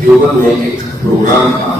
دیوبند میں ایک پروگرام تھا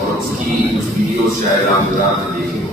اور اس کی کچھ ویڈیوز شاید آپ حضرات نے دیکھی ہو.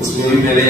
اس میں بھی میں نے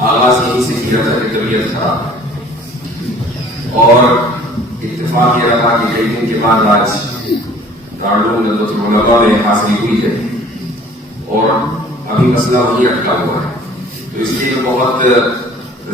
آغاز یہیں سے کیا تھا کہ طبیعت خراب ہے اور اتفاق یہ رہا کہ کئی دن کے بعد آج دارالعلوم ندوۃ العلماء میں حاضری ہوئی ہے اور ابھی مسئلہ وہیں اٹکا ہوا ہے. تو اس لیے میں بہت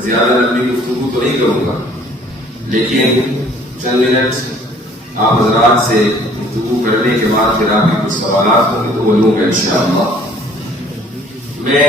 زیادہ لمبی گفتگو تو نہیں کروں گا، لیکن چند منٹ آپ حضرات سے گفتگو کرنے کے بعد پھر آپ کے کچھ سوالات ہوں گے تو وہ لوں گا انشاءاللہ. میں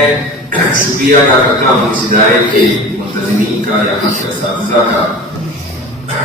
شکریہ ادا کرتا ہوں اس ادارے کے منتظمین کا یا کچھ اساتذہ کا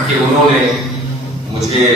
کہ انہوں نے مجھے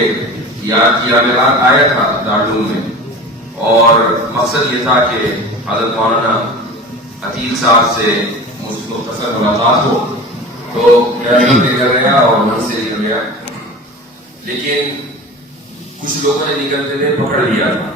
یاد کیا. میں رات آیا تھا دارالعلوم میں اور مقصد یہ تھا کہ حضرت مولانا عتیق صاحب سے مجھ کو مختصر ملاقات ہو، تو میرا دل نکل گیا اور من سے نکل گیا، لیکن کچھ لوگوں نے نکلتے ہوئے پکڑ لیا تھا.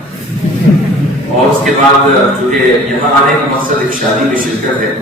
اور اس کے بعد چونکہ یہاں آنے کا مقصد ایک شادی میں شرکت ہے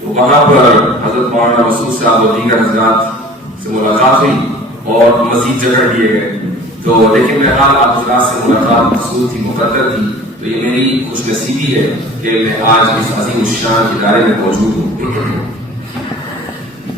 تو وہاں پر حضرت مولانا مسعود صاحب اور دیگر حضرات سے ملاقات ہوئی اور مزید جگہ دیے گئے. تو لیکن بہرحال آپ حضرات سے ملاقات مسعود تھی، مقرر تھی، تو یہ میری خوش نصیبی ہے کہ میں آج اس عظیم الشان ادارے میں موجود ہوں.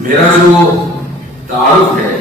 میرا جو تعارف ہے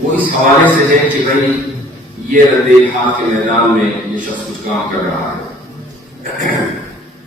وہ اس حوالے سے ہے کہ بھائی یہ رد الحاد کے میدان میں یہ شخص کچھ کام کر رہا ہے.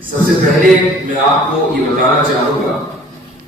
سب سے پہلے میں آپ کو یہ بتانا چاہوں گا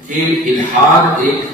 کہ الحاد ایک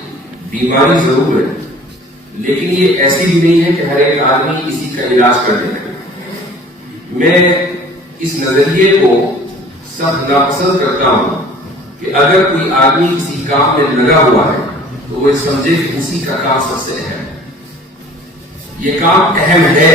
بیماری ضرور ہے، لیکن یہ ایسی بھی نہیں ہے کہ ہر ایک آدمی اسی کا علاج کر دے. میں اس نظریے کو سخت ناپسند کرتا ہوں کہ اگر کوئی آدمی کسی کام میں لگا ہوا ہے تو وہ سمجھے کہ اسی کا کام سب سے اہم ہے. یہ کام اہم ہے،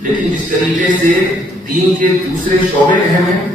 لیکن جس طریقے سے دین کے دوسرے شعبے اہم ہیں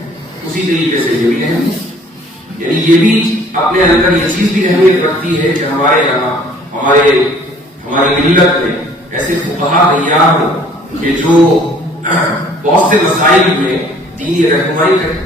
اسی طریقے سے یہ بھی اہم ہے. یعنی یہ بھی اپنے اندر یہ چیز بھی اہمیت رکھتی ہے کہ ہمارے یہاں ہماری ملت میں ایسے فقہا تیار ہوں کہ جو بہت سے مسائل میں دینی رہنمائی کریں.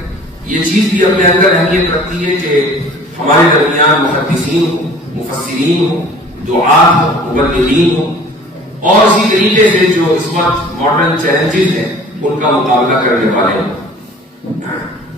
یہ چیز بھی اپنے اندر اہمیت رکھتی ہے کہ ہمارے درمیان محدثین ہوں، مفسرین ہوں، دعات ہوں، مبلغین ہوں، اور اسی طریقے سے جو اس وقت ماڈرن چیلنجز ہیں ان کا مقابلہ کرنے والے ہوں.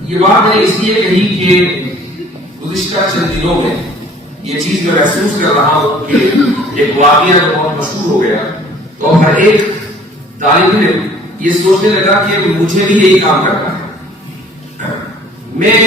یہ بات میں نے اس لیے کہی کہ گزشتہ چند دنوں میں یہ چیز میں محسوس کر رہا ہوں کہ ایک واقعہ جو بہت مشہور ہو گیا تو ہر ایک طالب علم یہ سوچنے لگا کہ مجھے بھی یہی کام کرنا ہے. میں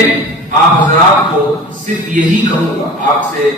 آپ حضرات کو صرف یہی کہوں گا، آپ سے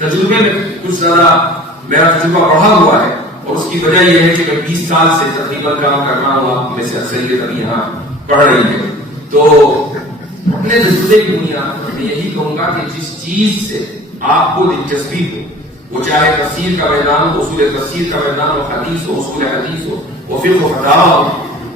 تجربے میں کچھ زیادہ میرا تجربہ بڑھا ہوا ہے اور اس کی وجہ یہ ہے کہ میں 20 سال سے تقریباً کام کر رہا ہوں. آپ میں سے اکثریت ابھی یہاں پڑھ رہی ہے، تو اپنے تجربے کی بنیاد پر میں یہی کہوں گا کہ جس چیز سے آپ کو دلچسپی ہو، وہ چاہے تفسیر کا میدان ہو، اصول تفسیر کا میدان ہو، حدیث ہو، اصول حدیث ہو، وہ فقہ و فتاوی ہو،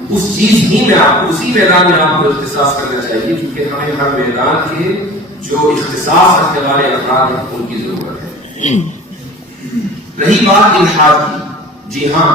اس چیز ہی میں آپ کو اسی میدان میں آپ کو اختصاص کرنا چاہیے، کیونکہ ہمیں ہر میدان کے جو اختصاص رکھنے والے افراد ہیں ان کی ضرورت ہے. رہی بات الحاد کی، جی ہاں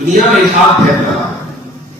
دنیا میں الحاد پھیل رہا ہے،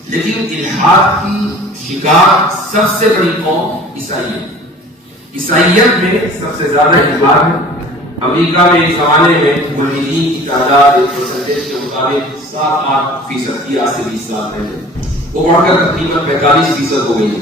لیکن الحاد کی شکار سب سے بڑی قوم عیسائیت میں سب سے زیادہ الحاد ہے. امریکہ میں اس زمانے میں ملحدین کی تعداد ایک پرسنٹیج کے مطابق 7-8% تھی، آج سے 20 سال پہلے وہ بڑھ کر تقریباً 45% ہو گئی ہے.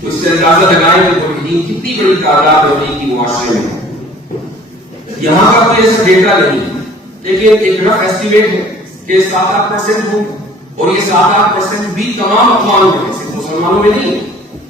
تو اس سے اندازہ لگائیں کہ ملحدین کتنی بڑی تعداد میں امریکی معاشرے میں. یہاں کا کوئی ایسا ڈیٹا نہیں، لیکن ایک رف ایسٹیمیٹ ہے کہ 7-8% ہوں، اور یہ 7-8% بھی تمام اقوام میں، صرف مسلمانوں میں نہیں،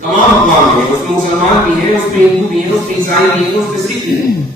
تمام اقوام میں. اس میں مسلمان بھی ہیں، اس میں ہندو بھی ہیں، اس میں عیسائی بھی ہیں، اس میں سکھ بھی ہیں.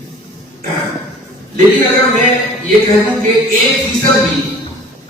لیکن اگر میں یہ کہہ دوں کہ 1% بھی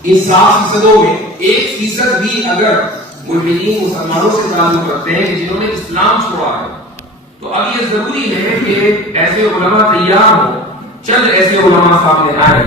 ان 7% میں 1% بھی اگر ملحدین مسلمانوں سے تعلق رکھتے ہیں کہ جنہوں نے اسلام چھوڑا ہے، تو اب یہ ضروری ہے کہ ایسے علماء تیار ہوں، چند ایسے علماء سامنے آئے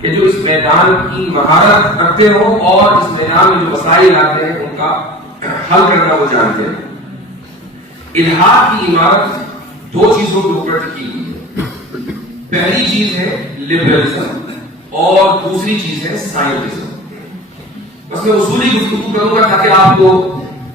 کہ جو اس میدان کی مہارت رکھتے ہوں اور اس میدان میں جو مسائل آتے ہیں ان کا حل کرنا وہ جانتے ہیں. الحاد کی عمارت 2 چیزوں کے اوپر ٹکی ہوئی ہے. پہلی چیز ہے لبرلزم اور دوسری چیز ہے سائنٹزم. بس میں اصولی گفتگو کروں گا تاکہ آپ کو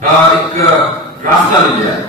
ایک راستہ مل جائے.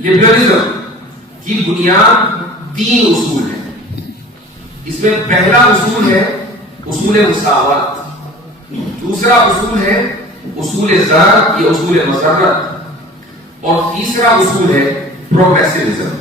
لبرلزم کی بنیاد 3 اصول ہیں. اس میں پہلا اصول ہے اصول مساوات، دوسرا اصول ہے اصول ضرر یا اصول مضرت، اور تیسرا اصول ہے پروگریسوزم۔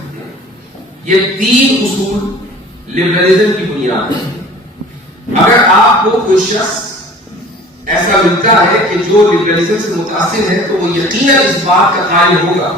یہ تین اصول لبرلزم کی بنیاد ہے۔ اگر آپ کو کوئی شخص ایسا ملتا ہے کہ جو لبرلزم سے متاثر ہے تو وہ یقیناً اس بات کا قائل ہوگا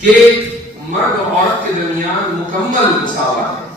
کہ مرد اور عورت کے درمیان مکمل مساوات ہے،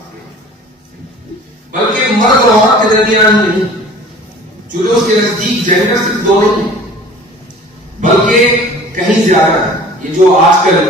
بلکہ مرد اور عورت کے درمیان نہیں، جو اس کے نزدیک جینڈر صرف دو نہیں ہیں بلکہ کہیں زیادہ ہے۔ یہ جو آج کل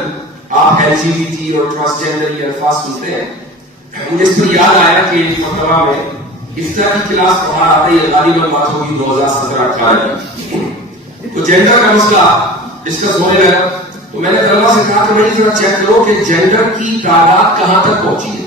آپ LGBT اور ٹرانسجینڈر یہ الفاظ سنتے ہیں، مجھے اس پر یاد آیا کہ ایک مرتبہ میں اس طرح کی کلاس پڑھا رہا تھا، یہ غالباً بات ہوگی 2017-18 کی، تو جینڈر کا مسئلہ ڈسکس ہونے لگا، تو میں نے طلبا سے کہا کہ بھائی ذرا چیک کرو کہ جینڈر کی تعداد کہاں تک پہنچی ہے۔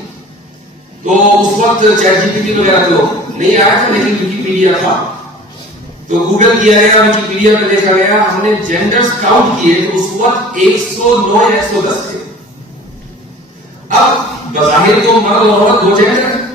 تو اس وقت چیٹ GPT وغیرہ تو نہیں آیا تھا، لیکن ویکیپیڈیا تھا، تو گوگل کیا گیا، ویکیپیڈیا میں دیکھا گیا، ہم نے جینڈرز کاؤنٹ کیے تو اس وقت 109 یا 110 تھے۔ اب بظاہر تو مرد اور عورت دو جینڈر ہیں،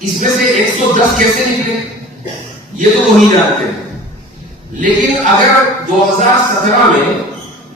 اس میں سے 110 کیسے نکلے یہ تو وہی جانتے ہیں، لیکن اگر 2017 میں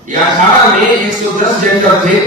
یا 18 میں 110 جینڈر تھے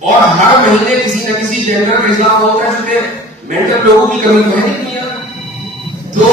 اور ہر مہینے کسی نہ کسی جینڈر کا اضافہ ہوتا ہے، چونکہ مینٹل لوگوں کی کمی تو ہے نہیں دنیا، تو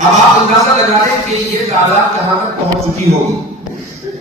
اب آپ اندازہ لگا لیں کہ یہ تعداد کہاں تک پہنچ چکی ہوگی۔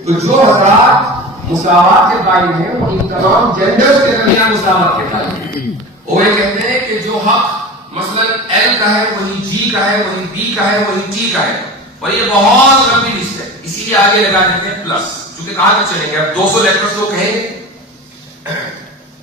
تو جو حضرات مساوات کے قائل ہیں وہ ان تمام جینڈرز کے درمیان مساوات کے قائل ہیں۔ وہ یہ کہتے ہیں کہ جو حق مثلا ایل کا ہے وہی جی کا ہے، وہی بی کا ہے، وہی ٹی کا ہے، اور یہ بہت لمبی لسٹ ہے، اسی لیے آگے لگا دیتے ہیں پلس، کیونکہ کہاں تک چلیں گے، اب 200 لیٹرز تو کہیں گے۔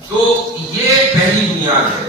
تو یہ پہلی بنیاد ہے۔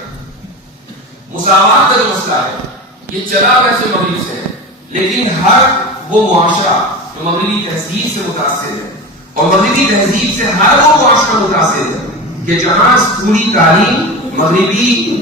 مساوات کا جو مسئلہ ہے یہ چلا ویسے مغرب سے ہے، لیکن ہر وہ معاشرہ جو مغربی تہذیب سے متاثر ہے، اور مغربی تہذیب سے ہر وہ معاشرہ متاثر ہے کہ جہاں اسکولی تعلیم مغربی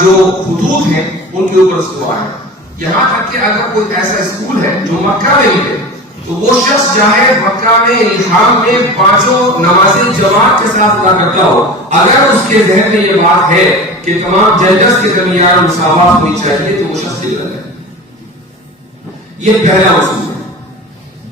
جو خطوط ہیں ان کے اوپر استوا ہے، یہاں تک کہ اگر کوئی ایسا اسکول ہے جو مکہ میں ہے تو وہ شخص چاہے مکہ میں احرام میں 5 نمازیں جماعت کے ساتھ ادا کرتا ہو، اگر اس کے ذہن میں یہ بات ہے کہ تمام جینڈرز کے درمیان مساوات ہونی چاہیے تو وہ شخص غلط ہے۔ یہ پہلا اصول ہے۔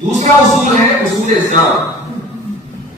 دوسرا اصول ہے اصول ضرر۔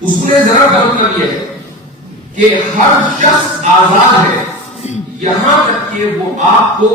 اصول ضرر کا مطلب یہ ہے کہ ہر شخص آزاد ہے یہاں تک کہ وہ آپ کو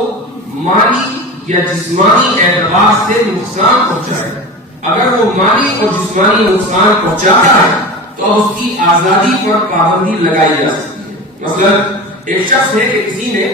مالی یا جسمانی اعتبار سے نقصان پہنچائے۔ اگر وہ مالی اور جسمانی نقصان پہنچاتا ہے تو اب اس کی آزادی پر پابندی لگائی جا سکتی ہے۔ مثلا ایک شخص ہے کہ کسی نے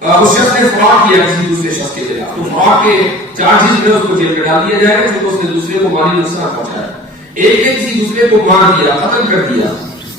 اس شخص نے فراڈ کیا کسی دوسرے شخص کے خلاف، تو فراڈ کے چارجز میں اس کو جیل میں ڈال دیا جائے گا کیونکہ اس نے دوسرے کو مالی نقصان پہنچایا، ایک نے کسی دوسرے کو مار دیا، قتل کر دیا،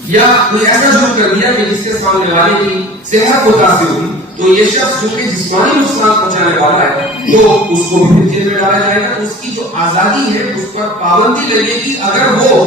یا کوئی ایسا جرم کر دیا کہ جس سے سامنے والے کی صحت متاثر ہوئی، تو یہ شخص جو کہ جسمانی نقصان پہنچانے والا ہے تو اس کو بھی جیل میں ڈالا جائے گا۔ اس کی جو آزادی ہے اس پر پابندی لگے گی اگر وہ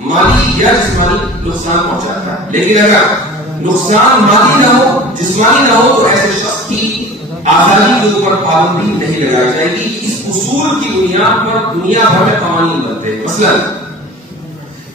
مالی یا جسمانی نقصان پہنچاتا ہے، لیکن اگر نقصان مالی نہ ہو جسمانی نہ ہو تو ایسے شخص کی آزادی کے اوپر پابندی نہیں لگائی جائے گی۔ اس اصول کی بنیاد پر دنیا بھر میں قوانین بنتے ہیں۔ مثلا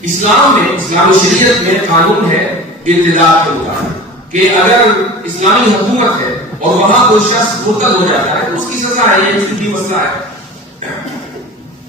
اسلام میں، اسلامی شریعت میں قانون ہے ارتداد کے مطابق کہ اگر اسلامی حکومت ہے اور وہاں کوئی شخص مرتد ہو جاتا ہے تو اس کی سزا ہے، یہ اس کی مسئلہ ہے۔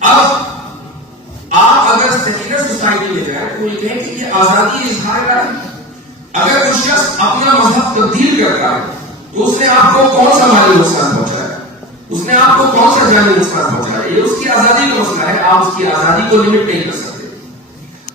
اب آپ اگر سیکولر سوسائٹی میں جائیں تو یہ کہیں کہ یہ آزادی اظہار کا ہے۔ اگر کوئی شخص اپنا مذہب تبدیل کرتا ہے تو اس نے آپ کو کون سا مالی نقصان پہنچایا، اس نے آپ کو کون سا جانی نقصان پہنچایا، یہ اس کی آزادی کا مسئلہ ہے، آپ اس کی آزادی کو لمٹ نہیں کر سکتے۔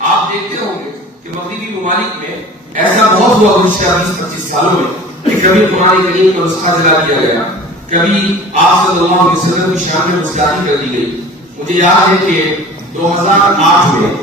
آپ دیکھتے ہوں گے کہ مغربی ممالک میں ایسا بہت ہوا گزشتہ 20-25 سالوں میں کہ کبھی قرآن کریم کا نسخہ جلا دیا گیا، کبھی آپ صلی اللہ علیہ وسلم کی شان میں گستاخی کر دی گئی۔ مجھے یاد ہے کہ 2008 میں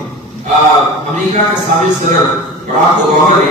امریکہ کے سابق صدر براک اوباما نے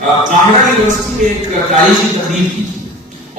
قاہرہ یونیورسٹی میں ایک تاریخی تقریر کی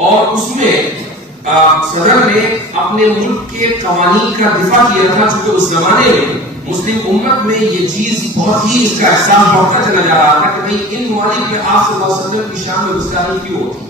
اور اس میں صدر نے اپنے ملک کے قوانین کا دفاع کیا تھا، چونکہ اس زمانے میں مسلم امت میں یہ چیز بہت ہی اس کا احساس بڑھتا چلا جا رہا تھا کہ بھئی ان ممالک میں آپ صلی اللہ علیہ وسلم کی شان میں گستاخی کیوں ہوتی۔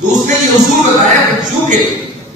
تو اس نے یہ اصول بتایا کہ چونکہ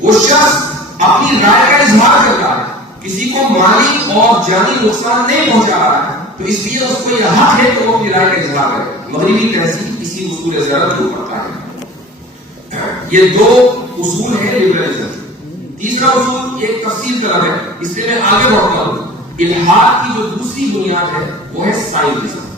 وہ شخص اپنی رائے کا اظہار کرتا ہے، کسی کو مالی اور جانی نقصان نہیں پہنچا رہا ہے، تو اس لیے اس کو یہ حق ہے کہ وہ اپنی رائے کا اظہار کرے۔ مغربی تہذیب اسی اصول ضرورت کو پڑھتا ہے۔ یہ دو اصول ہیں انٹیلیجنس. تیسرا اصول ایک تفصیل طلب ہے، اس لیے میں آگے بڑھتا ہوں. الحاد کی جو دوسری بنیاد ہے وہ ہے سائنٹزم.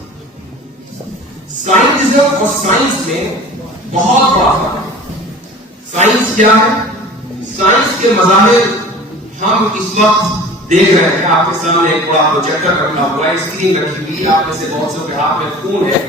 سائنٹزم اور سائنس میں بہت بڑا فرق ہے. سائنس کیا ہے؟ سائنس کے مظاہر ہم اس وقت دیکھ رہے ہیں. آپ کے سامنے ایک بڑا پروجیکٹر رکھا ہوا ہے، اسکرین رکھی ہوئی ہے، آپ میں سے بہت سے کے ہاتھ میں فون ہے،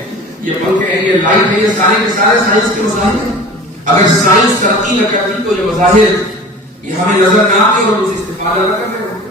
یہ پنکھے ہیں، یہ لائٹ ہے، یہ سارے کے سارے سائنس کے مظاہر ہیں. اگر سائنس ترقی نہ کرتی تو یہ مظاہر یہ ہمیں نظر نہ آتے اور اسے استفادہ نہ کر رہے ہوتے.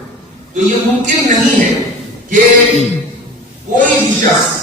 تو یہ ممکن نہیں ہے کہ کوئی بھی شخص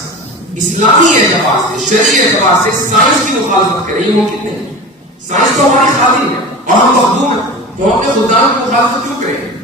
اسلامی اعتبار سے، شرعی اعتبار سے سائنس کی مخالفت کرے. یہ ممکن نہیں. سائنس تو ہماری خادم ہے اور ہم مخدوم ہیں، تو ہم اپنے خدام کی مخالفت کیوں کریں؟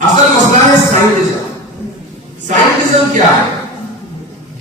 اصل مسئلہ ہے سائنٹزم. سائنٹزم کیا ہے؟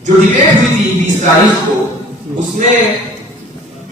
جو ڈبیٹ ہوئی تھی 20 تاریخ کو، اس میں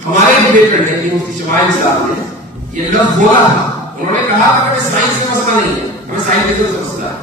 ہمارے ڈبیٹ کرنے کی مفتی شمائل صاحب نے یہ لفظ بولا تھا. انہوں نے کہا کہ ہمیں سائنس کا مسئلہ نہیں ہے، ہمیں سائنٹزم کا مسئلہ ہے.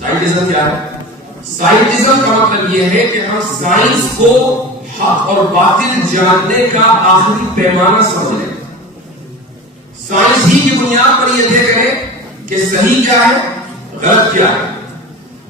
سائنٹزم کیا ہے؟ سائنٹزم کا مطلب یہ ہے کہ ہم سائنس کو حق اور باطل جاننے کا آخری پیمانہ سمجھ لیں. سائنس ہی کی بنیاد پر یہ دیکھ رہے کہ صحیح کیا ہے، غلط کیا ہے،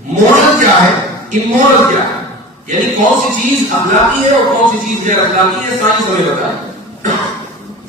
مورل کیا ہے، امورل کیا ہے، یعنی کون سی چیز اخلاقی ہے اور کون سی چیز غیر اخلاقی ہے. سائنس ہمیں بتائے.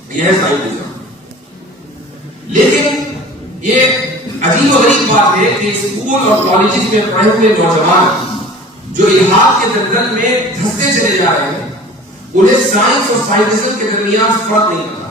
یہ ہے سائنٹزم. لیکن یہ عجیب و غریب بات ہے کہ اسکول اور کالجز میں پڑھے ہوئے نوجوان جو الحاد کے دلدل میں دھستے چلے جا رہے ہیں، انہیں سائنس اور سائنٹزم کے درمیان فرق نہیں پتا.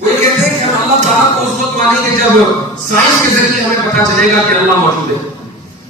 وہ یہ کہتے ہیں کہ ہم اللہ تعالیٰ کو اس وقت مانیں گے جب سائنس کے ذریعے ہمیں پتا چلے گا کہ اللہ موجود ہے.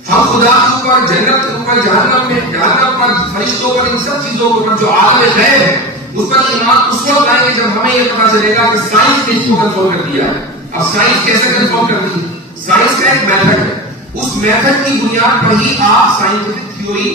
ہم خدا کے اوپر، جنت کے اوپر، جہنم پر، فرشتوں پر، ان سب چیزوں کے اوپر جو عالم غیب ہے اس پر ایمان اس وقت لائیں گے جب ہمیں یہ پتا چلے گا کہ سائنس نے اس کو کنفرم کر دیا ہے. اب سائنس کیسے کنفرم کرتی ہے؟ سائنس کا ایک میتھڈ ہے. اس میتھڈ کی بنیاد پر ہی آپ سائنٹیفک تھیوری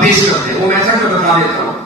پیش کرتے ہیں. وہ میتھڈ میں بتا دیتا ہوں.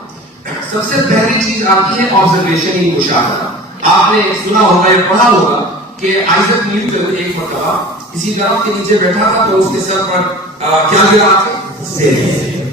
سب سے پہلی چیز آتی ہے آبزرویشن، ہی مشاہدہ. آپ نے سنا ہوگا یا پڑھا ہوگا کہ آئزک نیوٹن ایک مرتبہ کسی درخت کے نیچے بیٹھا تھا تو اس کے سر پر کیا گرا تھا؟ سیب.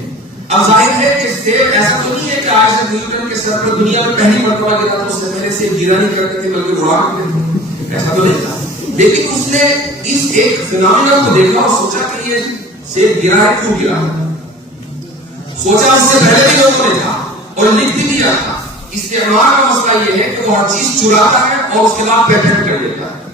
اب ظاہر ہے کہ سیب ایسا تو نہیں ہے کہ آئزک نیوٹن کے سر پر دنیا میں پہلی مرتبہ گرا تھا، اس سے پہلے سیب گرا نہیں کرتے تھے بلکہ اڑا کرتے تھے. ایسا تو نہیں تھا. لیکن اس نے اس ایک فینومینا کو دیکھا اور سوچا کہ یہ سیب گرا ہے، کیوں گرا؟ سوچا اس سے پہلے بھی لوگوں نے تھا اور لکھ بھی دیا تھا. استعمار کا مسئلہ یہ ہے کہ وہ ہر چیز چراتا ہے اور اس کے بعد پیٹنٹ کر دیتا ہے.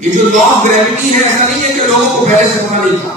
یہ جو لا آف گریوٹی ہے، ایسا نہیں ہے کہ لوگوں کو پہلے سے پتا نہیں تھا.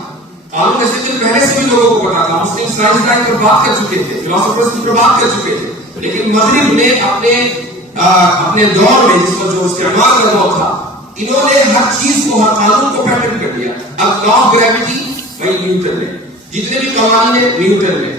قانون سے پہلے سے بھی لوگوں کو پتا تھا. مسلم سائنسدان پر بات کر چکے تھے، فلاسفرز پر بات کر چکے تھے. لیکن مغرب نے اپنے دور میں، جس پر جو استعمار کا دور تھا، انہوں نے ہر چیز کو، ہر قانون کو پیٹنٹ کر دیا. اب لا آف گریوٹی وہی نیوٹن نے، جتنے بھی قوانین ہیں نیوٹن نے.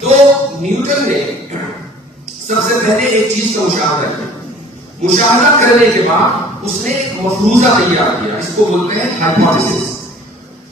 تو نیوٹن نے سب سے پہلے ایک چیز کا مشاہدہ کیا. مشاہدہ کرنے کے بعد اس نے ایک مفروضہ تیار کیا، اس کو بولتے ہیں ہائپوتھیسس.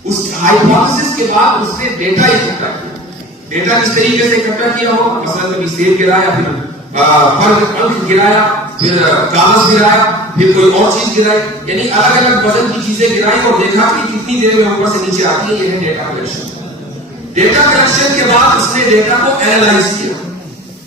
اس ہائپوتھیسس کے بعد اس نے ڈیٹا اکٹھا کیا. ڈیٹا کس طریقے سے اکٹھا کیا ہوگا؟ مثلا کبھی سیب گرایا، پھر پنکھ گرایا، پھر کاغذ گرایا، پھر کوئی اور چیز گرائی، یعنی الگ الگ وزن کی چیزیں گرائی اور دیکھا کہ کتنی دیر میں اوپر سے نیچے آتی ہے. یہ ہے ڈیٹا کلیکشن. ڈیٹا کلیکشن کے بعد اس نے ڈیٹا کو اینالائز کیا.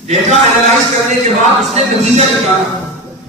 ڈیٹا اینالائز کرنے کے بعد اس نے نتیجہ نکالا.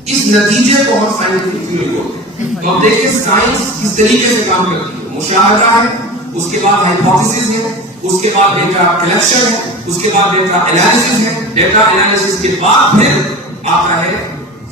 اس نتیجے کو ہم سائنٹیفک تھیوری بولتے ہیں. تو اب دیکھیں سائنس کس طریقے سے کام کرتی ہے. مشاہدہ ہے، اس کے بعد ہائپوتھیسس ہے، اس کے بعد ڈیٹا کلیکشن ہے، اس کے بعد ڈیٹا انالیسس ہے. ڈیٹا انالیسس کے بعد پھر آتا ہے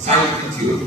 سائنٹیفک تھیوری.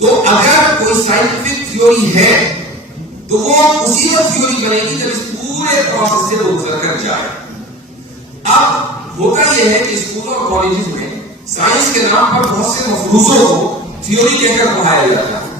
تو اگر کوئی سائنٹیفک تھیوری ہے تو وہ اسی وقت تھیوری بنے گی جب اس پورے پروسیس سے گزر کر جائے. اب ہوتا یہ ہے کہ اسکولوں اور کالجز میں سائنس کے نام پر بہت سے مفروضوں کو تھیوری کہہ کر پڑھایا جاتا ہے.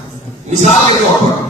مثال کے طور پر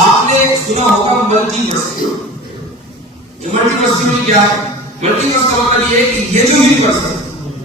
آپ نے سنا ہوگا ملٹی ورس تھیوری. یہ ملٹی ورس تھیوری کیا ہے؟ ملٹی ورس کا مطلب یہ ہے کہ یہ جو یونیورس ہے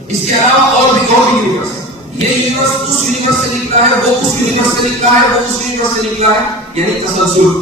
اس کے علاوہ اور بھی یونیورس ہے. یہ یونیورس اس یونیورس سے نکلا ہے، وہ اس یونیورس سے نکلا ہے، وہ اس یونیورس سے نکلا ہے، یعنی تسلسل.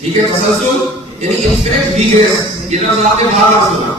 ٹھیک ہے، تسلسل یعنی انفینٹ ویگریس. یہ لفظ آپ نے بار بار سنا.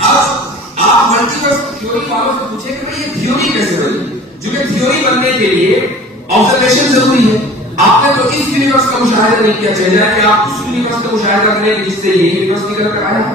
اب آپ ملٹی ورس تھیوری والوں سے پوچھیں کہ بھائی یہ تھیوری کیسے بنی؟ جو کہ تھیوری بننے کے لیے آبزرویشن ضروری ہے. آپ نے تو اس یونیورس کا مشاہدہ نہیں کیا، چاہیے کہ آپ اس یونیورس کا مشاہدہ کریں جس سے یہ یونیورس نکل کر آیا.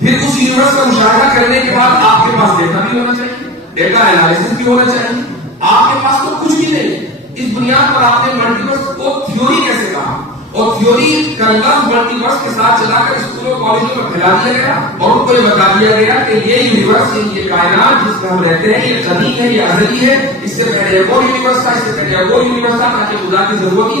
پھر اس یونیورس کا مشاہدہ کرنے کے بعد آپ کے پاس ڈیٹا بھی ہونا چاہیے، ڈیٹا انالیسس بھی ہونا چاہیے. آپ کے پاس تو کچھ بھی نہیں. اس بنیاد پر آپ نے ملٹیورس کو تھیوری کیسے کہا؟ اور تھیوری کا لفظ ملٹیورس کے ساتھ چلا کر اسکولوں کالجوں میں پھیلا دیا گیا اور ان کو یہ بتا دیا گیا کہ یہ یونیورس، یہ کائنات جس میں ہم رہتے ہیں، یہ قدیم ہے، یہ ازلی ہے. اس سے پہلے ایک اور یونیورس تھا، اس سے پہلے ایک اور یونیورس تھا، تاکہ خدا کی ضرورت ہی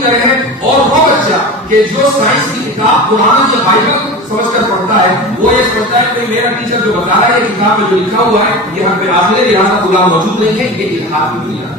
نہ رہے. اور وہ بچہ کہ جو سائنس کی کتاب قرآن یا بائبل سمجھ کر پڑھتا ہے، وہ یہ سمجھتا ہے کہ میرا ٹیچر جو بتا رہا ہے یہ کتاب میں جو لکھا ہوا ہے یہ ہم پہ آخر ہے، لہٰذا خدا موجود نہیں ہے، یہ الہات کی دنیا ہے.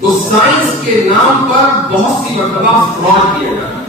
تو سائنس کے نام پر بہت سی مرتبہ فراڈ کیا جاتا ہے.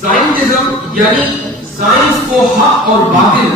سائنٹزم یعنی سائنس کو حق اور باطل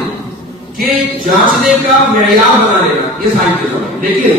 کے جانچنے کا معیار بنا لینا، یہ سائنٹزم ہے. لیکن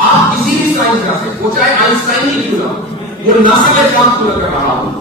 آپ کسی بھی سائنس کا سے، وہ چاہے آئنسٹائن ہی کیوں نہ ہو، وہ ناسا میں کام پورا کر رہا ہو،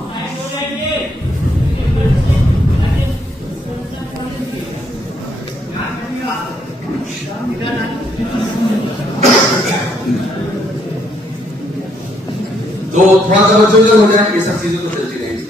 تو تھوڑا توجہ جو ہو جائے، یہ سب چیزیں تو چلتی رہیں گی.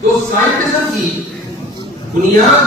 تو سائنٹزم کی بنیاد،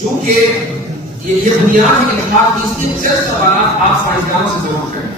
چونکہ یہ بنیاد ہے الہات کی، اس کے چند سوالات آپ سائنسدانوں سے ضرور کریں.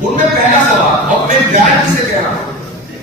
ان میں پہلا سوال، اور میں گارنٹی سے کہہ رہا ہوں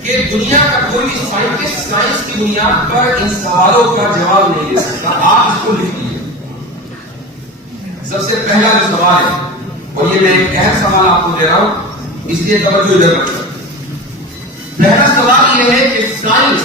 کہ دنیا کا کوئی بھی سائنٹسٹ سائنس کی بنیاد پر ان سوالوں کا جواب نہیں دے سکتا. آپ اس کو لکھ لیجیے. سب سے پہلا جو سوال ہے، اور یہ میں ایک اہم سوال آپ کو دے رہا ہوں، اس لیے توجہ ادھر رکھیں. پہلا سوال یہ ہے کہ سائنس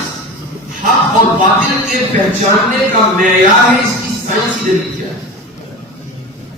حق اور باطل کے پہچاننے کا معیار ہے، اس کی سائنسی دلیل کیا ہے؟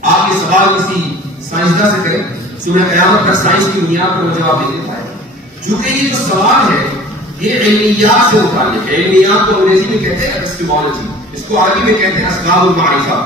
آپ یہ سوال کسی سائنسداں سے کریں، سورہ قیامت کا سائنس کی بنیاد پر وہ جواب نہیں دے پائے. چونکہ یہ جو سوال ہے یہ علمیات سے متعلق ہے. علمیات کو انگریزی میں کہتے ہیں ایپسٹیمولوجی، اس کو عربی میں کہتے ہیں اسباب المعرفہ.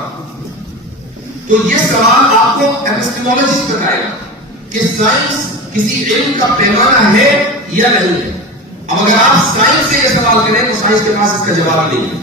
تو یہ سوال آپ کو ایپسٹیمولوجسٹ بتائے گا کہ سائنس کسی علم کا پیمانہ ہے یا نہیں ہے. اب اگر آپ سائنس سے یہ سوال کریں تو سائنس کے پاس اس کا جواب نہیں ہے.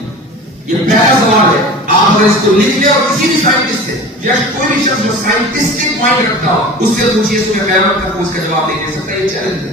یہ پہلا سوال ہے. آپ اگر اس کو لکھ لیں اور کسی بھی سائنٹسٹ سے یا کوئی بھی شخص جو سائنٹسٹک پوائنٹ رکھتا ہو اس سے پوچھیے، اس میں قیامت تک اس کا جواب نہیں دے سکتا. یہ چیلنج ہے.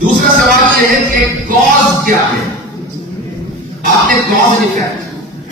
دوسرا سوال یہ ہے کہ کاز کیا ہے. آپ نے کاز اینڈ ایفیکٹ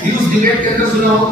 اس ڈبیٹ کے اندر سنا ہو،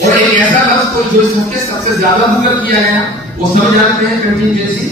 اور ایک ایسا لفظ کوئی جو اس ہفتے سب سے زیادہ گوگل کیا گیا وہ سمجھ جانتے ہیں کنٹینجنسی.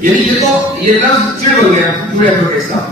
یعنی یہ لفظ چڑ بن گیا پورے ایڈوکیٹ صاحب.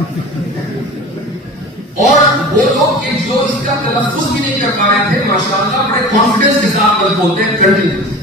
اور وہ لوگ کہ جو اس کا تلفظ بھی نہیں کر پا رہے تھے، ماشاءاللہ بڑے کانفیڈنس کے ساتھ بولتے ہیں کنٹینجنسی.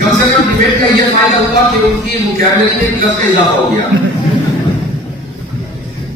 کم سے کم ڈبیٹ کا یہ فائدہ ہوا کہ ان کی ووکیبلری میں ایک لفظ کا اضافہ ہو گیا.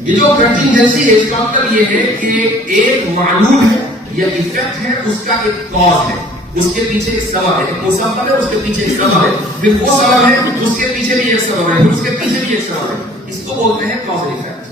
یہ جو کنٹینجنسی ہے اس کا مطلب یہ ہے کہ ایک معلول ہے یا ایفیکٹ ہے، اس کا ایک کاز ہے، اس کے پیچھے ایک سبب ہے، ایک مسبب ہے، اس کے پیچھے ایک سبب ہے، پھر وہ سبب ہے، اس کے پیچھے بھی ایک سبب ہے، پھر اس کے پیچھے بھی ایک سبب ہے. اس کو بولتے ہیں کاز اینڈ ایفیکٹ.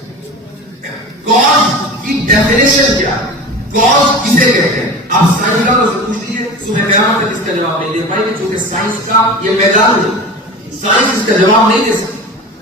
کاز کی ڈیفینیشن کیا ہے؟ کاز کسے کہتے ہیں؟ آپ سائنسدانوں سے پوچھ لیجیے، صبح قیامت تک اس کا جواب نہیں دے پائیں گے، کیونکہ سائنس کا یہ میدان نہیں، سائنس اس کا جواب نہیں دے سکتی.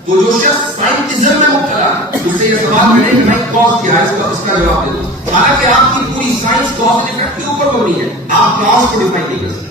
تو جو شخص سائنٹزم میں مبتلا ہے اس سے یہ سوال کریں کہ بھائی کاز کیا ہے، اس کا جواب دے دو. حالانکہ آپ کی پوری سائنس کاز اینڈ ایفیکٹ کے اوپر مبنی ہے، آپ کاز کو ڈیفائن نہیں کر سکتے.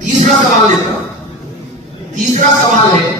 تیسرا سوال لیتا ہوں. تیسرا سوال ہے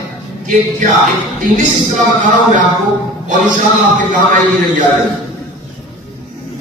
کہ کیا، ایک انگلش اصطلاح بتا رہا ہوں میں آپ کو اور انشاءاللہ آپ کے کام آئے گی نہیں یاد ہے،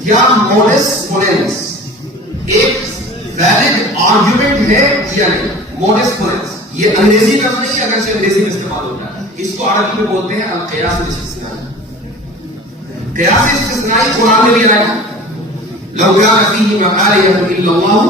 کیا مورس پولینس ایک ویلڈ آرگیومنٹ ہے یا نہیں؟ مورس پولینس یہ انگریزی لفظ نہیں، اگر سے انگریزی میں استعمال ہوتا ہے. اس کو عربی میں بولتے ہیں القیاس الاستثنائی. قیاس استثنائی قرآن میں بھی آیا، لو کان فیہ آلیۃ الا اللہ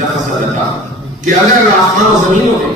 لفسدتا، کہ اگر آسمان و زمینوں میں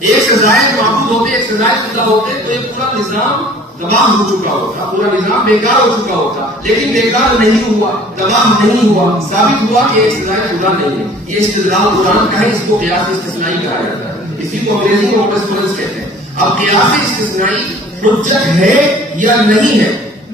ایک سے زائد معبود ہوتے، ایک سے زائد خدا ہوتے تو یہ پورا نظام تباہ ہو چکا ہوتا، پورا نظام بیکار ہو چکا ہوتا. لیکن بیکار نہیں ہوا، تباہ نہیں ہوا، ثابت ہوا کہ ایک سے زائد خدا نہیں ہے. یہ استدلال قرآن کا ہے، اس کو قیاس استثنائی کہا جاتا ہے. اسی کو انگریزی میں مورس پولینس کہتے ہیں. اب قیاس استثنائی حجت ہے یا نہیں ہے؟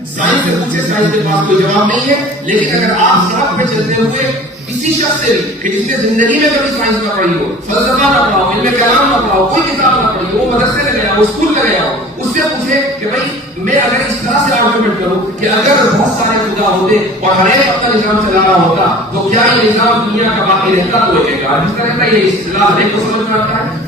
سائنس سے پوچھے، سائنس کے پاس کوئی جواب نہیں ہے. لیکن اگر آپ سڑک پہ چلتے ہوئے کسی شخص سے بھی کہ جس نے زندگی میں کبھی سائنس نہ پڑھی ہو، فلسفہ نہ پڑھا ہو، علم کلام نہ پڑھا ہو، کوئی کتاب نہ پڑھی ہو، وہ مدرسے میں گیا ہو، اسکول میں گیا ہو، اس سے پوچھے کہ بھائی میں اگر اس طرح سے آرگومنٹ کروں کہ اگر بہت سارے خدا ہوتے اور ہر ایک اپنا نظام چلا رہا ہوتا تو کیا یہ نظام دنیا کا باقی رہتا؟ تو ایک جس طرح کا یہ استدلال ہر ایک کو سمجھ میں آتا ہے.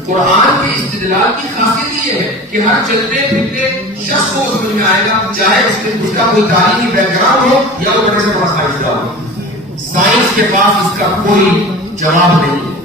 قرآن کے استدلال کی خاصیت یہ ہے کہ ہر چلتے پھرتے شخص کو سمجھ میں آئے گا، چاہے اس کا کوئی تعلیمی بیک گراؤنڈ ہو یا وہ بڑے سے بڑا سائنسدان ہو، سائنس کے پاس اس کا کوئی جواب نہیں ہے۔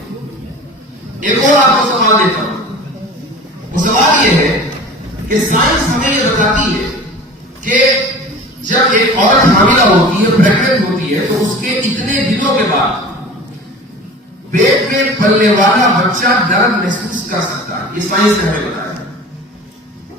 ایک اور آپ کو سوال دیتا ہوں، وہ سوال یہ ہے کہ سائنس ہمیں یہ بتاتی ہے کہ جب ایک عورت حاملہ ہوتی ہے، پریگننٹ ہوتی ہے، تو اس کے اتنے دنوں کے بعد پیٹ میں پلنے والا بچہ درد محسوس کر سکتا ہے۔ یہ سائنس نے ہمیں بتایا۔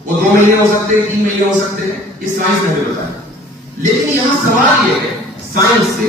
وہ 2 مہینے ہو سکتے ہیں، 3 مہینے ہو سکتے ہیں، یہ سائنس نے ہمیں بتایا۔ لیکن یہاں سوال یہ ہے سائنس سے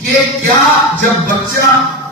کہ کیا جب بچہ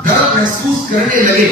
درد محسوس کرنے لگے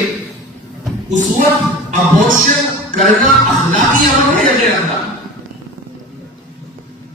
اس وقت ابورشن کرنا اخلاقی عمل ہے یا غیر اخلاقی؟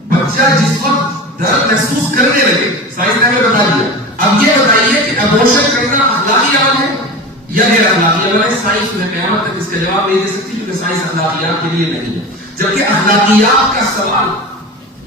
بچہ جس وقت درد محسوس کرنے لگے، سائنس نے ہمیں بتا دیا، اب یہ بتائیے کہ ابورشن کرنا اخلاقی عمل ہے یا غیر اخلاقی عمل ہے؟ سائنس نے قیامت تک اس کا جواب نہیں دے سکتی، کیونکہ سائنس اخلاقیات کے لیے نہیں ہے۔ جبکہ اخلاقیات کا سوال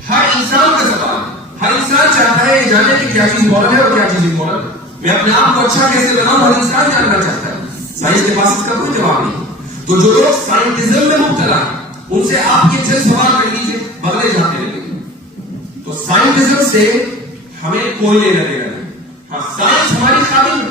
ہر انسان کا سوال ہے۔ ہر انسان چاہتا ہے یہ جانے کہ کیا چیز مورل ہے اور کیا چیز امورل ہے۔ میں اپنے آپ کو اچھا کیسے بناؤں، ہر انسان جاننا چاہتا ہے۔ سائنس کے پاس اس کا کوئی جواب نہیں۔ تو جو لوگ سائنٹزم میں مبتلا ہیں ان سے آپ کے چند سوال کر لیجیے، بدلے جاتے رہیں گے۔ تو سائنٹزم سے ہمیں کوئی لینا دینا نہیں۔ ہاں، سائنس ہماری قابل ہے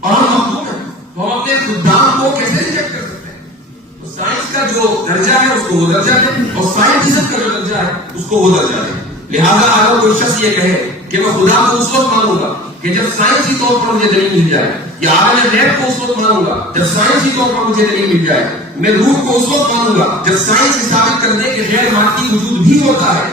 اور ہم مخدوم ہیں، تو ہم اپنے خدام کو کیسے ریجیکٹ کر سکتے ہیں؟ تو سائنس کا جو درجہ ہے اس کو وہ درجہ دیں، اور سائنٹزم کا جو درجہ ہے اس کو وہ درجہ دیں۔ لہذا اگر کوئی شخص یہ کہے کہ میں خدا کو اس وقت مانوں گا کہ جب سائنسی طور پر مجھے دلیل مل جائے، یا عالم غیب کو اس وقت مانوں گا جب سائنسی طور پر مجھے دلیل مل جائے، میں روح کو اس وقت مانوں گا جب سائنس ثابت کر دے کہ غیر مادی وجود بھی ہوتا ہے،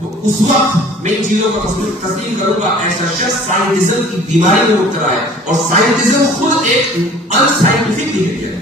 تو اس وقت میں ان چیزوں کو تسلیم کروں گا۔ ایسا شخص سائنٹزم کی بیماری میں مبتلا ہے، اور سائنٹزم خود ایک ان سائنٹیفک بہیویئر ہے۔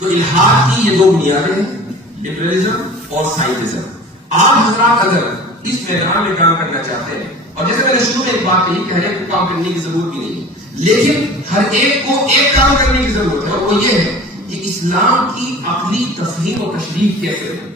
تو الحاد کی یہ 2 بنیادیں ہیں، لبرلزم اور سائنٹزم۔ آپ حضرات اگر اس میدان میں کام کرنا چاہتے ہیں، اور جیسے میں نے شروع میں ایک بات کہی کہ ہر ایک کو کام کرنے کی ضرورت بھی نہیں، لیکن ہر ایک کو ایک کام کرنے کی ضرورت ہے، اور وہ یہ ہے کہ اسلام کی عقلی تفہیم و تشریح کیسے ہے۔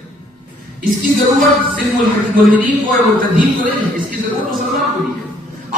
اس کی ضرورت صرف ملحدین کو یا مرتدین کو نہیں ہے، اس کی ضرورت مسلمان کو بھی ہے۔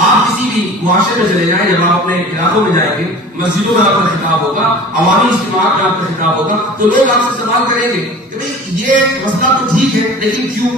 آپ کسی بھی معاشرے میں چلے جائیں، جب آپ اپنے علاقوں میں جائیں گے، مسجدوں میں آپ کا خطاب ہوگا، عوامی اجتماعات میں آپ کا خطاب ہوگا، تو لوگ آپ سے سوال کریں گے کہ بھئی یہ مسئلہ تو ٹھیک ہے لیکن کیوں؟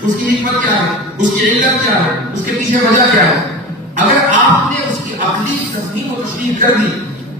اس کی حکمت کیا ہے، اس کی علت کیا ہے، اس کے پیچھے وجہ کیا ہے؟ اگر آپ نے اس کی عقلی تفہیم و تشریح کر دی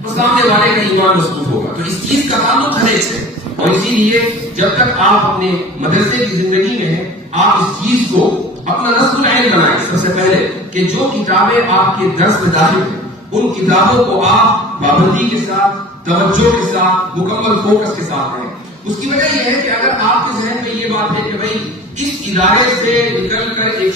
تو سامنے والے کا ایمان مضبوط ہوگا۔ تو اس چیز کا تعلق ہر ایک سے، اور اسی لیے جب تک آپ اپنے مدرسے کی زندگی میں ہیں، آپ اس چیز کو اپنا نصب العین بنائیں۔ سب سے پہلے کہ جو کتابیں آپ کے درس میں داخل ہیں ان کتابوں کو آپ پابندی کے ساتھ، توجہ کے ساتھ، مکمل فوکس کے ساتھ پڑھیں۔ اس کی وجہ یہ ہے کہ اگر آپ کے ذہن میں یہ بات ہے کہ بھئی اس ادارے سے نکل کر ایک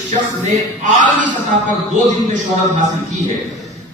شخص نے عالمی سطح پر 2 دن میں شہرت حاصل کی ہے،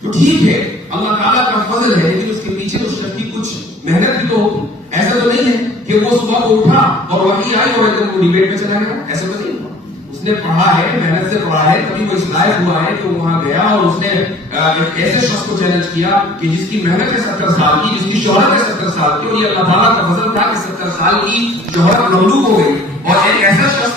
تو ٹھیک ہے، اللہ تعالیٰ کا فضل ہے، لیکن اس کے پیچھے اس شخص کی کچھ محنت بھی تو ہو۔ ایسا تو نہیں ہے کہ وہ صبح کو اٹھا اور وہی آئی اور ایک وہ ڈیبیٹ میں چلا گیا، ایسا تو نہیں ہوا۔ اس نے پڑھا ہے، محنت سے پڑھا ہے، کبھی وہ اس لائق ہوا ہے کہ وہ وہاں گیا اور اس نے ایک ایسے شخص کو چیلنج کیا کہ جس کی محنت ہے 70 سال کی، جس کی شہرت ہے 70 سال کی، اور یہ اللہ تعالیٰ کا فضل تھا کہ 70 سال کی شہرت مملوک ہو گئی، اور ایک ایسا شخص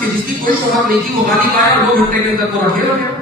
کہ جس کی کوئی شہرت نہیں تھی وہ غالب آیا اور 2 گھنٹے کے اندر وہ رکھے ہو گیا۔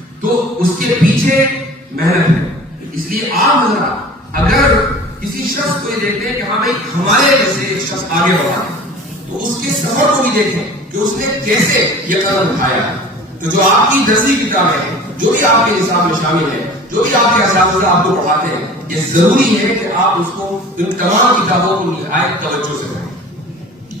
تو اس کے پیچھے محنت ہے۔ اس لیے آپ حضرات اگر کسی شخص کو یہ دیکھتے ہیں کہ ہاں بھائی ہمارے جیسے ایک شخص آگے بڑھا ہے، تو اس کے سفر کو بھی دیکھیں کہ اس نے کیسے یہ قدم اٹھایا ہے۔ تو جو آپ کی درسی کتابیں ہیں، جو بھی آپ کے نصاب میں شامل ہے، جو بھی آپ کے اساتذہ آپ کو پڑھاتے ہیں، یہ ضروری ہے کہ آپ اس کو ان تمام کتابوں کو نہایت توجہ سے پڑھیں۔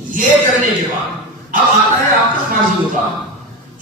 یہ کرنے کے بعد اب آتا ہے آپ کا خارجی مطالعہ،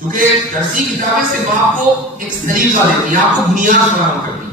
چونکہ درسی کتابیں صرف آپ کو ایک طریقہ دیتی ہیں، آپ کو بنیاد فراہم کرتی ہیں۔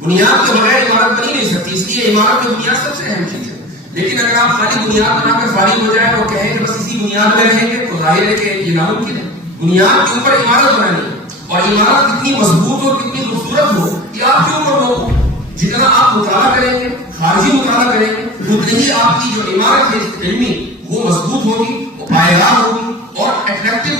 بنیاد کے بغیر عمارت بنی نہیں سکتی، اس لیے عمارت میں بنیاد سب سے اہم چیز ہے۔ لیکن اگر آپ خالی بنیاد بنا کر فارغ ہو جائیں اور کہیں کہ بس اسی بنیاد میں رہیں گے تو ظاہر ہے کہ یہ ناممکن ہے۔ بنیاد کے اوپر عمارت بنانی ہے، اور عمارت کتنی مضبوط اور کتنی خوبصورت ہو یہ آپ کے اوپر ہو۔ جتنا آپ مطالعہ کریں گے، خارجی مطالعہ کریں گے، اتنی ہی آپ کی جو عمارت ہے علمی وہ مضبوط ہوگی، وہ پائیدار ہوگی اور اٹریکٹیو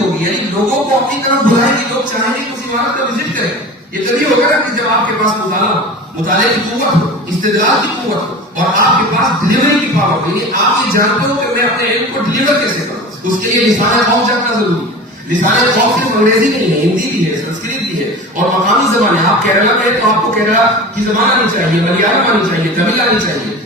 ہوگی، یعنی لوگوں کو اپنی طرف بلائیں گے، لوگ چاہیں گے کہ اس عمارت کا وزٹ کریں۔ یہ تبھی ہوگا نا کہ جب آپ کے پاس مطالعہ ہو، مطالعے کی قوت ہو، استدلال کی قوت ہو، اور آپ کے پاس ڈلیوری کی پاور ہو، یعنی آپ یہ جانتے ہو کہ میں اپنے علم کو ڈلیور کیسے کروں۔ اس کے لیے لسان قوم جاننا ضروری ہے۔ لسان قوم صرف انگریزی نہیں ہے، ہندی بھی ہے، سنسکرت بھی ہے، اور مقامی زبانیں۔ آپ کیرلا میں ہیں تو آپ کو کیرلا کی زبان آنی چاہیے، ملیالم آنی چاہیے، تمل آنی چاہیے،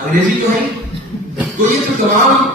انگریزی تو ہے۔ تو یہ جو تمام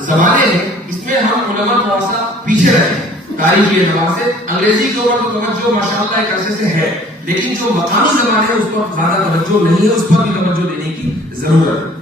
زبانیں ہیں اس میں ہم علماء تھوڑا سا پیچھے رہے تاریخی اعتبار سے. انگریزی کے اوپر تو توجہ ماشاءاللہ ایک عرصے سے ہے, لیکن جو مقامی زبان ہے اس پر زیادہ توجہ نہیں ہے, اس پر بھی توجہ دینے کی ضرورت ہے.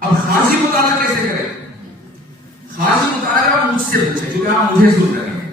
اب خارجی مطالعہ کیسے کریں؟ خارجی مطالعہ آپ مجھ سے پوچھیں, کیونکہ آپ مجھے سن رہے ہیں,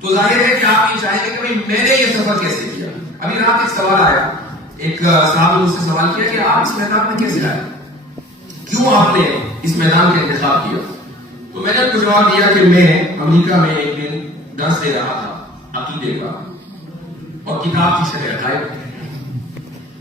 تو ظاہر ہے کہ آپ یہ چاہیں گے کہ میں نے یہ سفر کیسے کیا. ابھی رات ایک سوال آیا, ایک صاحب نے مجھ سے سوال کیا کہ آپ اس میدان میں کیسے آئے, کیوں آپ نے اس میدان کا انتخاب کیا؟ تو میں نے آپ کو جواب دیا کہ میں امریکہ میں ایک دن درس دے رہا تھا عقیدے کا, اور کتاب تھی شرح عقائد.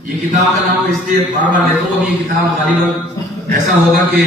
یہ کتاب کا نام میں اس لیے بار بار لیتا ہوں, اب یہ کتاب غالباً ایسا ہوگا کہ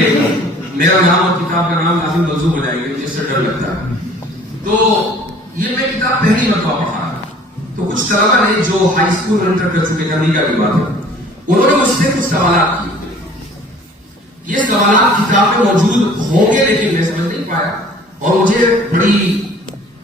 میرا نام اور کتاب کا نام لازم موضوع ہو جائے گا, جس سے ڈر لگتا ہے. تو یہ میں کتاب پہلی مرتبہ پڑھا تھا, تو کچھ طلبہ نے جو ہائی اسکول انٹر کر چکے تھے, امریکہ کی بات ہے, انہوں نے مجھ سے کچھ سوالات کیے. یہ سوالات کتاب میں موجود ہوں گے لیکن میں سمجھ نہیں پایا, اور مجھے بڑی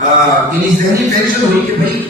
ذہنی ٹینشن ہوئی کہ بھائی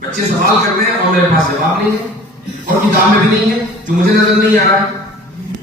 بچے سوال کر رہے ہیں اور میرے پاس جواب نہیں ہے, اور کتاب میں بھی نہیں ہے, جو مجھے نظر نہیں آ رہا ہے.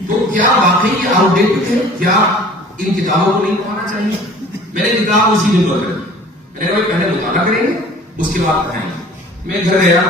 تو کیا واقعی یہ آؤٹ ڈیٹڈ ہے؟ کیا ان کتابوں کو نہیں پڑھنا چاہیے؟ میں نے کتاب اسی دن پڑھ کر, میں نے کہا پہلے مطالعہ کریں گے اس کے بعد پڑھیں گے. میں گھر گیا,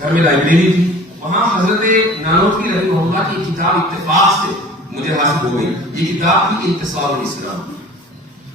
گھر میں لائبریری تھی, وہاں حضرت نانوتوی رحمہ اللہ کی کتاب اتفاق سے مجھے حاصل ہو گئی. یہ کتاب کی انتصاب الاسلام,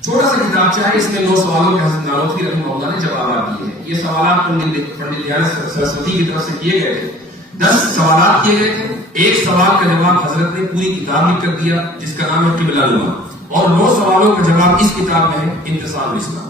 چھوٹا سا کتاب چاہے, اس میں 9 سوالوں کے حضرت نانوتوی رحمہ اللہ نے جوابات دیے ہیں. یہ سوالات پنڈت دیانت سرسوتی کی طرف سے کیے گئے تھے. 10 سوالات کیے گئے تھے, ایک سوال کا جواب حضرت نے پوری کتاب لکھ کر دیا جس کا نام ہے قبلہ نما, اور 9 سوالوں کا جواب اس کتاب میں ہے انتصاب الاسلام.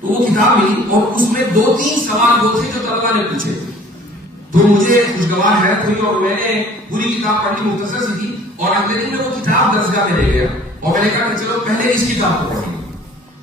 تو وہ کتاب ملی, اور اس میں 2-3 سوال وہ تھے جو طلبہ نے پوچھے تھے. تو مجھے خوشگوار حیرت ہوئی, اور میں نے پوری کتاب پڑھنی مختصر سی تھی, اور اگلے دن میں وہ کتاب درسگاہ میں لے گیا, اور میں نے کہا کہ چلو پہلے اس کتاب کو پڑھیں.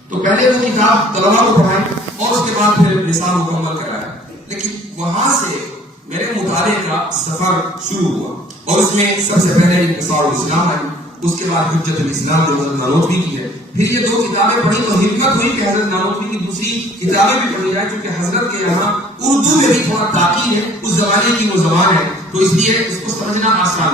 تو پہلے وہ کتاب طلبہ کو پڑھائی, اور اس کے بعد پھر نصاب مکمل کرایا. لیکن وہاں سے میرے مطالعے کا سفر شروع ہوا, اور اس میں سب سے پہلے انتصار الاسلام آئی, اس کے بعد حجت الاسلام جو حضرت نانوتوی کی ہے. پھر یہ 2 کتابیں پڑھی تو ہمت ہوئی کہ حضرت نانوتوی کی دوسری کتابیں بھی پڑھی جائے, کیونکہ حضرت کے یہاں اردو میں بھی تھوڑا تاکید ہے, اس زمانے کی وہ زبان ہے, تو اس لیے اس کو سمجھنا آسان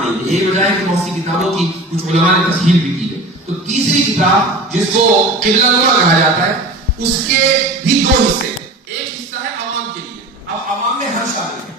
نہیں ہے. یہ وجہ ہے کہ بہت سی کتابوں کی کچھ علماء نے تشہیر بھی کی ہے. تو تیسری کتاب جس کو قبلہ نما کہا جاتا ہے, اس کے بھی 2 حصے. ایک حصہ ہے عوام کے لیے, اب عوام میں ہر شامل ہے,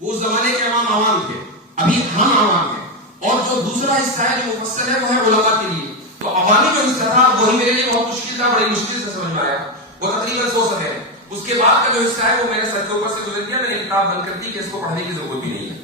وہ زمانے کے عوام تھے, ابھی ہم عوام ہیں. اور جو دوسرا حصہ ہے جو مفصل ہے وہ ہے علماء کے لیے. تو عوامی جو حصہ تھا وہی میرے لیے بہت مشکل تھا, بڑی مشکل سے سمجھ میں آیا, وہ تقریباً 100 صفحے ہے. اس کے بعد کا جو حصہ ہے وہ میرے سر کے اوپر سے گزر گیا, میں نے کتاب بند کر دی کہ اس کو پڑھنے کی ضرورت بھی نہیں ہے.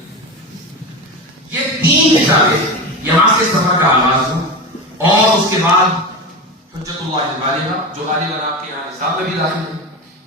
یہ 3 کتابیں یہاں سے سفر کا آغاز ہوا, اور اس کے بعد حجت اللہ البالغہ جو غالباً آپ کے یہاں نصاب میں بھی داخل ہے.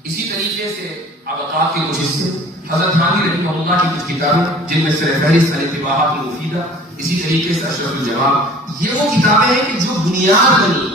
اسی طریقے سے ابقات کے کچھ حصے, حضرت تھانوی رحمہ اللہ کی کچھ کتابیں جن میں سے فہرست الانتباہات المفیدہ, اسی طریقے سے اشرف الجواب. یہ وہ کتابیں ہیں کہ جو بنیاد بنی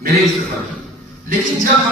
میرے اس سفر کی. لیکن جب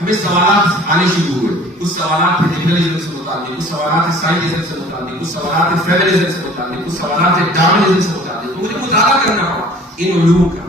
ہمیں سوالات آنے شروع ہوئے, کچھ سوالات تھے لبرلزم سے متعلق, کچھ سوالات تھے سائنٹزم سے متعلق, کچھ سوالات تھے فیمنزم سے متعلق, کچھ سوالات تھے ڈارونزم سے متعلق, تو مجھے مطالعہ کرنا پڑا ان علوم کا.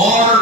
اور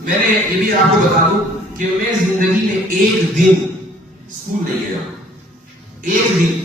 میں نے یہ بھی آپ کو بتا دوں کہ میں زندگی میں ایک دن اسکول نہیں گیا. ایک دن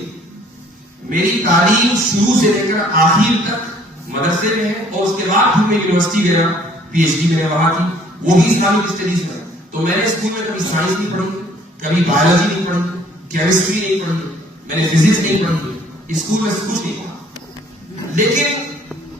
میری تعلیم شروع سے لے کر آخر تک مدرسے میں ہے, اور اس کے بعد پھر میں یونیورسٹی گیا, پی ایچ ڈی میں نے وہاں کی, وہ بھی اسلامک اسٹڈیز میں. تو میں نے اسکول میں کبھی سائنس نہیں پڑھی, کبھی بایولوجی نہیں پڑھی, کیمسٹری نہیں پڑھی, میں نے فزکس نہیں پڑھی, اسکول میں کچھ نہیں پڑھا. لیکن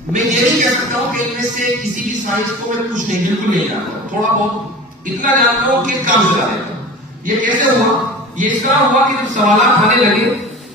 میں یہ نہیں کہہ سکتا ہوں کہ ان میں سے کسی بھی سائنس کو میں کچھ نہیں, بالکل نہیں جانتا ہوں. تھوڑا بہت اتنا جانتا ہوں کہ کام چلا لیتا ہوں. یہ کیسے ہوا؟ یہ اس طرح ہوا کہ جب سوالات آنے لگے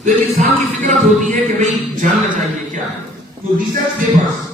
تو ایک انسان کی فطرت ہوتی ہے کہ بھئی جاننا چاہیے کیا ہے. تو ریسرچ پیپرز,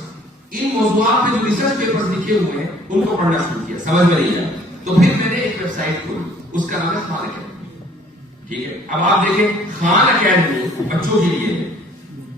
ان موضوعات میں جو ریسرچ پیپرز لکھے ہوئے ہیں ان کو پڑھنا شروع کیا, سمجھ میں نہیں آیا. تو پھر میں نے ایک ویب سائٹ کھولی, اس کا نام ہے خان اکیڈمی. ٹھیک ہے, اب آپ دیکھیں خان اکیڈمی بچوں کے لیے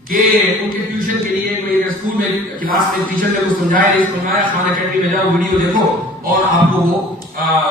کہ ان کے ٹیوشن کے لیے, میرے اسکول میں کلاس میں ٹیچر نے کچھ سمجھایا نہیں سمجھایا, خان اکیڈمی میں جاؤ ویڈیو دیکھو اور آپ کو وہ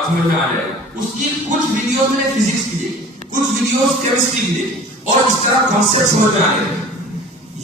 سمجھ میں آ جائے گا. اس کی کچھ ویڈیوز میں فزکس کی دیکھی, کچھ ویڈیوز کیمسٹری کی دیکھی, اور اس طرح کانسیپٹ سمجھ میں آ گئے.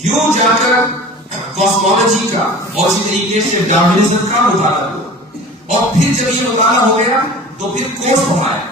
یوں جا کر کاسمولوجی کا اور اسی طریقے سے ڈارونزم کا مطالعہ ہوا, اور پھر جب یہ مطالعہ ہو گیا تو پھر کورس پڑھایا.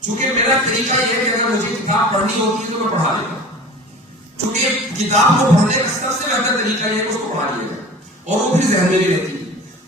چونکہ میرا طریقہ یہ ہے کہ اگر مجھے کتاب پڑھنی ہوتی ہے تو میں پڑھا دیتا ہوں, چونکہ کتاب کو پڑھنے کا سب سے بہتر طریقہ یہ ہے کہ اس کو پڑھا لیا جائے اور وہ پھر ذہن میں نہیں رہتی.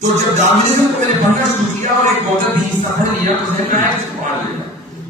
تو جب ڈارونزم کو میں نے پڑھنا شروع کیا اور ایک موٹر بھی حصہ پڑھ لیا تو ذہن میں آیا کہ پڑھ لے گا.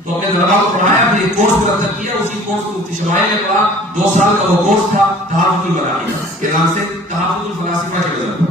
تو اپنے طلباء کو پڑھایا, پھر ایک کورس مرتب کیا, اسی کورس کو مفتی شمائل نے پڑھا. 2 سال کا وہ کورس تھا تحفظ المراکز کے نام سے, تحفظ الفلاسفہ کے نام پر.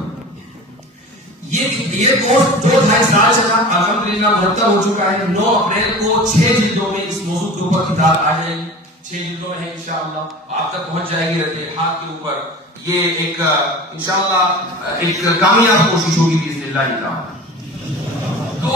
یہ کورس 2-2.5 سال چلا, الحمدللہ مرتب ہو چکا ہے. 9 اپریل کو 6 جلدوں میں اس موضوع کے اوپر کتاب آ جائے گی. 6 جلدوں میں ہے انشاءاللہ, آپ تک پہنچ جائے گی رد الحاق کے اوپر. یہ ایک انشاءاللہ ایک کامیاب کوشش ہوگی باذن اللہ تعالی. تو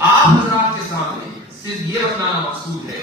آپ حضرات کے سامنے صرف یہ بتانا مقصود ہے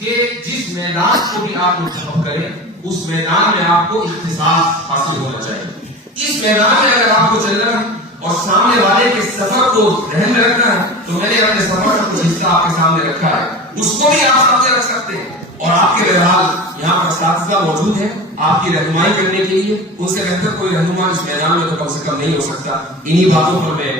کہ جس میدان کو بھی آپ منتخب کریں اس میدان میں آپ کو اختصاص حاصل ہونا چاہیے. اس میدان میں اگر آپ کو چلنا ہے اور سامنے والے کے سفر کو ذہن میں رکھنا ہے تو میں نے اپنے سفر کا کچھ حصہ آپ کے سامنے رکھا ہے, اس کو بھی آپ سامنے رکھ سکتے ہیں. اور آپ کے بہرحال یہاں پر اساتذہ موجود ہیں آپ کی رہنمائی کرنے کے لیے. ان سے بہتر کوئی رہنما اس میدان میں تو کم سے کم نہیں ہو سکتا. انہی باتوں پر میں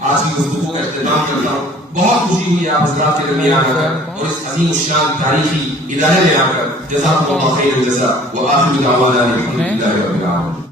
آج کی گفتگو کا اختتام کرتا ہوں. بہت خوشی ہوئی آپ حضرات کے درمیان آ کر اور اس عظیم الشان تاریخی ادارے میں آ کر. جزاکم اللہ خیر الجزاء وآخر دعوانا الحمد للہ رب العالمین.